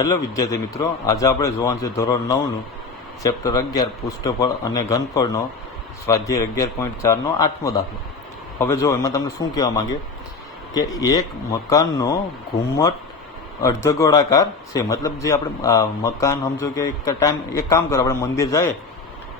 Hello વિદ્યાર્થી મિત્રો, આજે આપણે જોવાનું છે ધોરણ 9નું ચેપ્ટર 11 પૃષ્ઠફળ અને ઘનફળનો સ્વાધ્યાય 11.4નો 8મો દાખલો. હવે જો એમાં તમને શું કહેવા માંગે કે એક મકાનનો ઘુમ્મટ અર્ધગોળાકાર છે. મતલબ જે આપણે મકાન સમજો કે એક કામ કરો, આપણે મંદિર જાય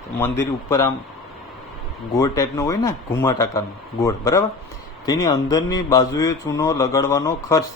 તો મંદિર ઉપર આમ ગોળ ટાઈપનો હોય ને, ઘુમ્મટ આકારનો ગોળ, બરાબર. તેની અંદરની બાજુએ ચૂનો લગાડવાનો ખર્ચ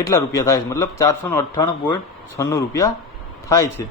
એટલા રૂપિયા થાય છે, મતલબ 498.96 રૂપિયા થાય છે.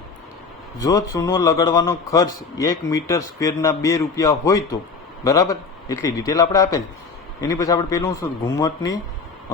જો ચૂનો લગાડવાનો ખર્ચ 1 મીટર સ્ક્વેરના 2 રૂપિયા હોય તો, બરાબર, એટલી ડિટેલ આપણે આપેલ. એની પછી આપણે પેલું શું, ઘુમ્મટની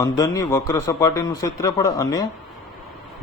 અંદરની વક્ર સપાટીનું ક્ષેત્રફળ અને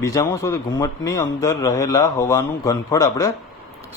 બીજામાં શું, ઘુમ્મટની અંદર રહેલા હવાનું ઘનફળ આપણે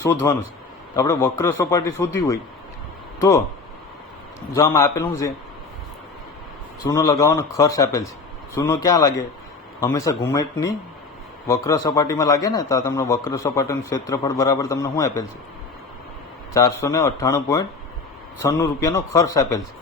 શોધવાનું છે. આપણે વક્ર સપાટી શોધી હોય તો જો આમાં આપેલું છે ચૂનો લગાવવાનો ખર્ચ આપેલ છે. ચૂનો ક્યાં લાગે? હંમેશા ઘુમ્મટની વક્ર સપાટીમાં લાગે ને. તો તમને વક્ર સપાટીનું ક્ષેત્રફળ બરાબર તમને શું આપેલ છે? 498.96 રૂપિયાનો ખર્ચ આપેલ છે.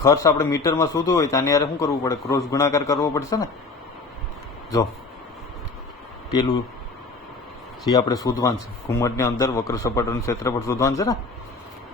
ખર્ચ આપણે મીટરમાં શોધવું હોય તો આની યારે શું કરવું પડે? ક્રોસ ગુણાકાર કરવો પડશે ને. જો પેલું જે આપણે શોધવાનું છે, ઘુમ્મટની અંદર વક્ર સપાટીનું ક્ષેત્રફળ શોધવાનું છે ને,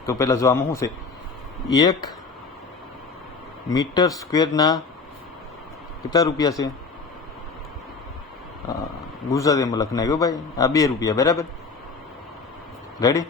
તો પહેલાં જો આમાં શું છે, 1 મીટર સ્ક્વેરના કેટલા રૂપિયા છે? ગુજરાતીમાં લખી નાખ્યો ભાઈ, આ 2 રૂપિયા, બરાબર. રેડી?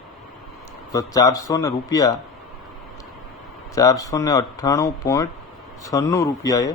તો 498.96 રૂપિયાએ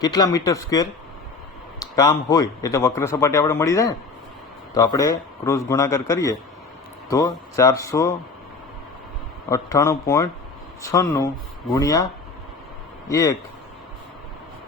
કેટલા મીટર સ્ક્વેર કામ હોય, એટલે વક્ર સપાટી આપણે મળી જાય ને. તો આપણે ક્રોસ ગુણાકાર કરીએ તો 498.96 ગુણ્યા 1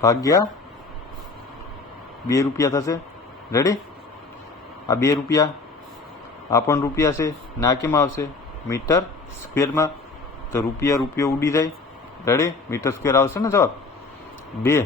ભાગ્યા 2 રૂપિયા થશે. રેડી? આ 2 રૂપિયા, આ પણ રૂપિયા છે, ના કેમાં આવશે? મીટર સ્ક્વેરમાં. તો રૂપિયો ઉડી જાય. રેડી? મીટર સ્ક્વેર આવશે ને જવાબ 2.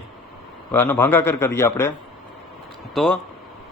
આનો ભાગાકાર કરીએ આપણે તો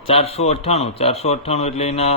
498 એટલે એના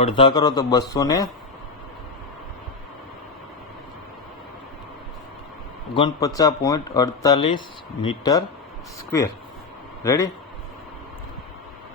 અડધા કરો તો 249.48 મીટર સ્ક્વેર. રેડી?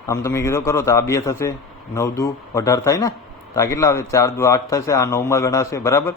આમ તમે કીધો કરો તો આ 2 થશે, 9 દુ 18 થાય ને. તો આ કેટલા આવે? 4 દુ 8 થશે. આ 9માં ગણાશે, બરાબર.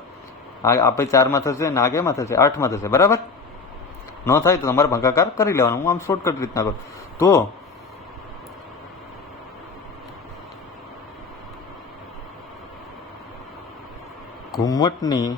આ આપણે 4માં થશે ને આ કેમાં થશે? 8માં થશે, બરાબર. ન થાય તો તમારે ભાગાકાર કરી લેવાનો. હું આમ શોર્ટકટ રીતના કરું તો ઘુમ્મટની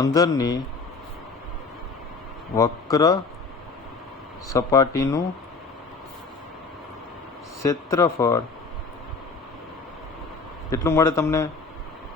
અંદરની વક્ર સપાટીનું ક્ષેત્રફળ કેટલું મળે તમને?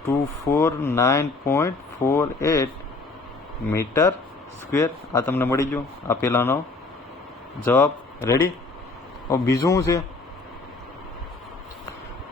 249.48 મીટર સ્ક્વેર. આ તમને મળી ગયું. આ પહેલાંનો જવાબ. રેડી? હવે બીજું શું છે?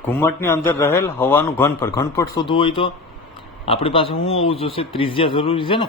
ઘુમ્મટની અંદર રહેલ હવાનું ઘનફળ શોધવું હોય તો આપણી પાસે શું હોવું જોઈશે? ત્રિજ્યા જરૂરી છે ને.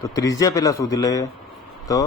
તો ત્રિજ્યા પહેલાં શોધી લઈએ. તો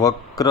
વક્ર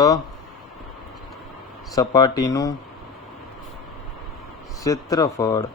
સપાટીનું ક્ષેત્રફળ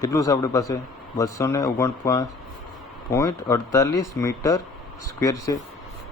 કેટલું છે આપણી પાસે? 249.48 મીટર સ્ક્વેર છે.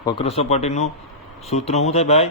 વક્ર સપાટીનું સૂત્ર શું થાય ભાઈ?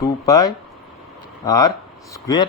2πr સ્ક્વેર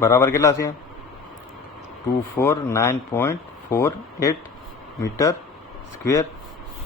બરાબર કેટલા છે? 249.48 મીટર સ્ક્વેર.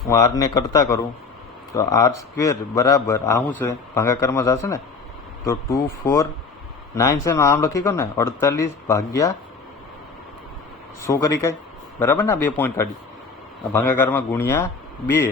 હું આરને કરતા કરું તો આર સ્ક્વેર બરાબર આ શું છે? ભાગાકારમાં જશે ને. તો 249 છે ને, આમ લખી કહો ને, 48 ભાગ્યા 100 કરી કાંઈ, બરાબર ને. 2 પોઈન્ટ કાઢી ભાગાકારમાં ગુણ્યા 2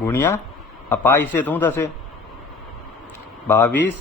ગુણ્યા આ પાઈ છે તો શું થશે? 22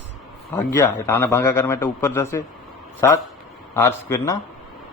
ભાગ્યા, એટલે આના ભાગાકાર માટે ઉપર જશે 7 આર સ્ક્વેરના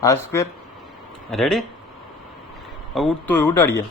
આર સ્ક્વેર. રેડી? ઉડતો ઉડાડીએ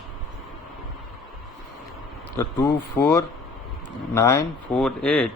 તો 24948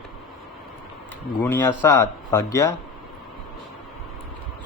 ગુણ્યા 7 ભાગ્યા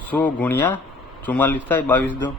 100 ગુણ્યા 44 થાય. 22 દો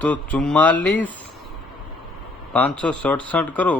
તો 44567 કરો,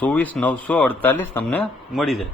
24948 તમને મળી જાય.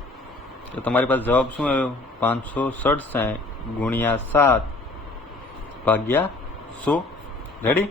તો તમારી પાસે જવાબ શું આવ્યો? 567 ગુણ્યા 7 ભાગ્યા 100. રેડી?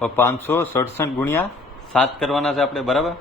567 ગુણ્યા 7 કરવાના છે આપણે, બરાબર?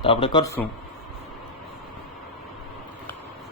તો આપણે કરશું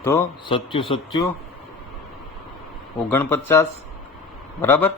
તો 7 49, બરાબર?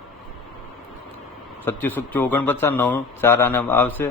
7 49, 9 4 આને આવશે,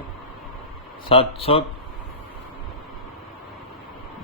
7 6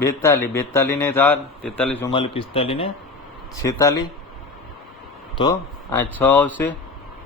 42, 42 ને 4 43, 44, 45 ને 46, તો આ 6 આવશે,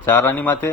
4 આની માથે,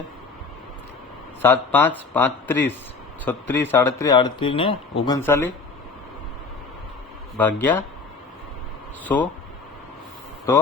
7 5 35, 36 37 38 ને 39 ભાગ્યા 100, તો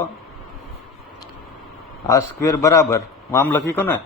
આ સ્ક્વેર બરાબર આમ લખી કહો ને,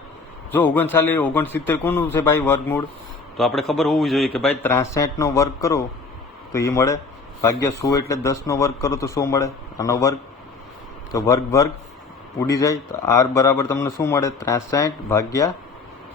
જો 39 69 કોનું છે ભાઈ વર્ગમૂળ, તો આપણે ખબર હોવી જોઈએ કે ભાઈ 63 નો વર્ગ કરો તો એ મળે, ભાગ્યા 100 એટલે 10 નો વર્ગ કરો તો 100 મળે, આનો વર્ગ, તો વર્ગ વર્ગ ઉડી જાય, તો આર બરાબર તમને શું મળે? 63 ભાગ્યા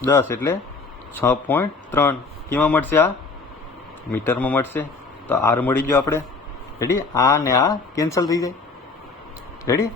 10 એટલે 6.3. કેમાં મળશે? આ મીટરમાં મળશે, તો આર મળી ગયો આપણે. રેડી? આ ને આ કેન્સલ થઈ જાય. રેડી?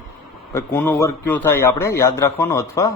ભાઈ કોનો વર્ગ કયો થાય આપણે યાદ રાખવાનો અથવા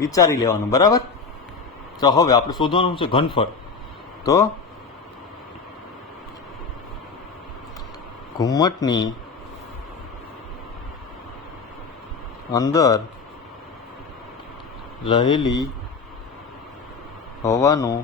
વિચારી લેવાનું, બરાબર? તો હવે આપણે શોધવાનું છે ઘનફળ. તો ઘુમ્મટની અંદર રહેલી હવાનું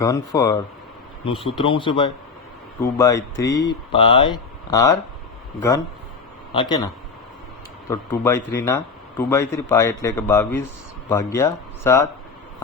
ઘનફળનું સૂત્ર શું છે ભાઈ? 2/3πr ઘન. હા કે ના? તો 2/3 ના 2/3 પાય એટલે કે 22/7,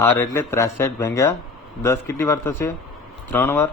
આર એટલે 63 ભાગ્યા 10 કેટલી વાર થશે? 3 વાર.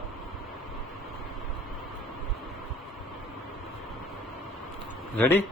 રેડી?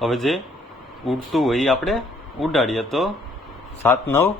હવે જે ઉડતું હોય એ આપણે ઉડાડીએ, તો 7 9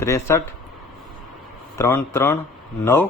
63 3 3 9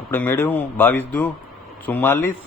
આપણે મેળવ્યું 22 2 44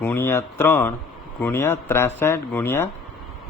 ગુણ્યા 3 ગુણ્યા 63 ગુણ્યા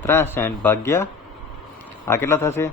63 ભાગ્યા આ કેટલા થશે?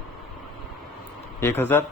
1000.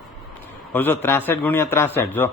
હવે જો 63 ગુણ્યા 63 જો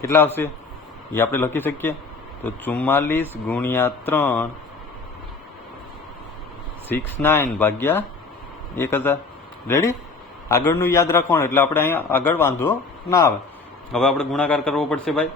કેટલા આવશે એ આપણે લખી શકીએ, તો 44 ગુણ્યા 3 69 ભાગ્યા 1000. રેડી? આગળનું યાદ રાખવાનું એટલે આપણે અહીંયા આગળ વાંધો ના આવે. હવે આપણે ગુણાકાર કરવો પડશે ભાઈ,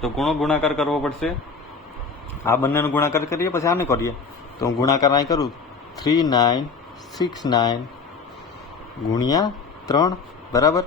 તો ગુણાકાર કરવો પડશે. આ બંનેનો ગુણાકાર કરીએ પછી આને કરીએ, તો હું ગુણાકાર અહીં કરું 3969 ગુણ્યા 3, બરાબર?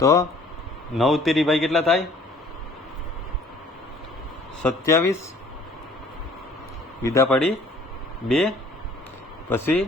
તો 9 તેરી ભાઈ કેટલા થાય? 27, વિધા પડી 2, પછી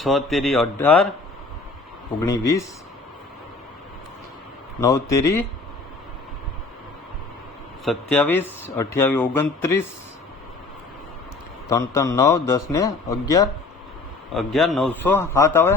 6 તેરી 18 19 9 તેરી 27 28 29 3 3 9 10 ને 11 11 907 આવે,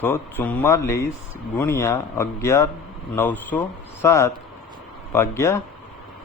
તો 44 ગુણ્યા 11 907 ભાગ્યા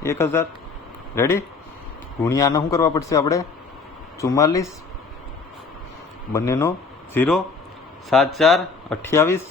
1000. રેડી? ગુણ્યાને શું કરવા પડશે આપણે? 44 બંનેનો 0, 7 4 28,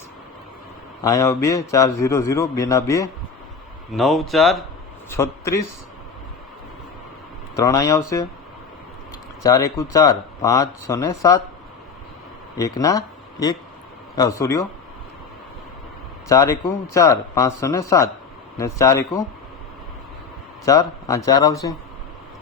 અહીંયા 2 4 0 0 2 ના 2, 9 4 36, 3 અહીંયા આવશે, 4 1 4 5 6 ને 7, 1 ના 1 સોરી 4 1 4 5 6 ને 7 ને 4 1 4, આ 4 આવશે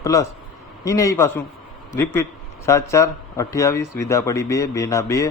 પ્લસ એને એ પાછું રિપીટ 7 4 28, વિધા પડી 2 2 ના 2,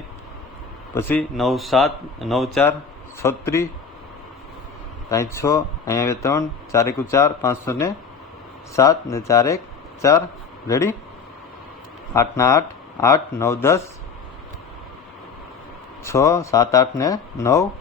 પછી 9 7 9 4 36, અહીં 6 અહીંયા 3 4 1 4 5 ને 7 ને 4 1 4. રેડી? 8 ના 8 8 9 10 6 7 8 ને 9,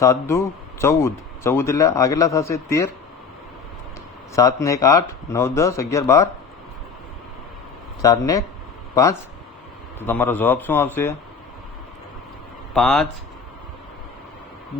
7 2 14 14 એટલે આ કેટલા થશે? 13, 7 ને 1 8 9 10 11 12, 4 ને 5. તો તમારો જવાબ શું આવશે? 5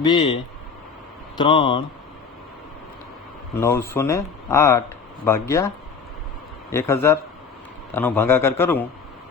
2 3 908 ભાગ્યા 1000. આનો ભાગાકાર કરું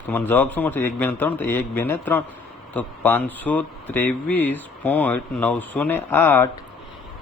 તો મને જવાબ શું મળશે? 1 2 ને 3, તો 1 2 ને 3, તો 523.908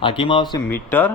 આગીમાં આવશે મીટર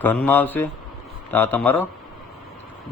ઘનમાં આવશે. તો આ તમારો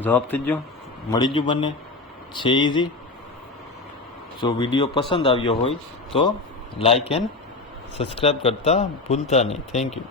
જવાબ થઈ ગયો. મળી ગયું બંને છે ઇઝી. જો વિડીયો પસંદ આવ્યો હોય તો લાઈક એન્ડ સબસ્ક્રાઈબ કરતા ભૂલતા નહીં. Thank you.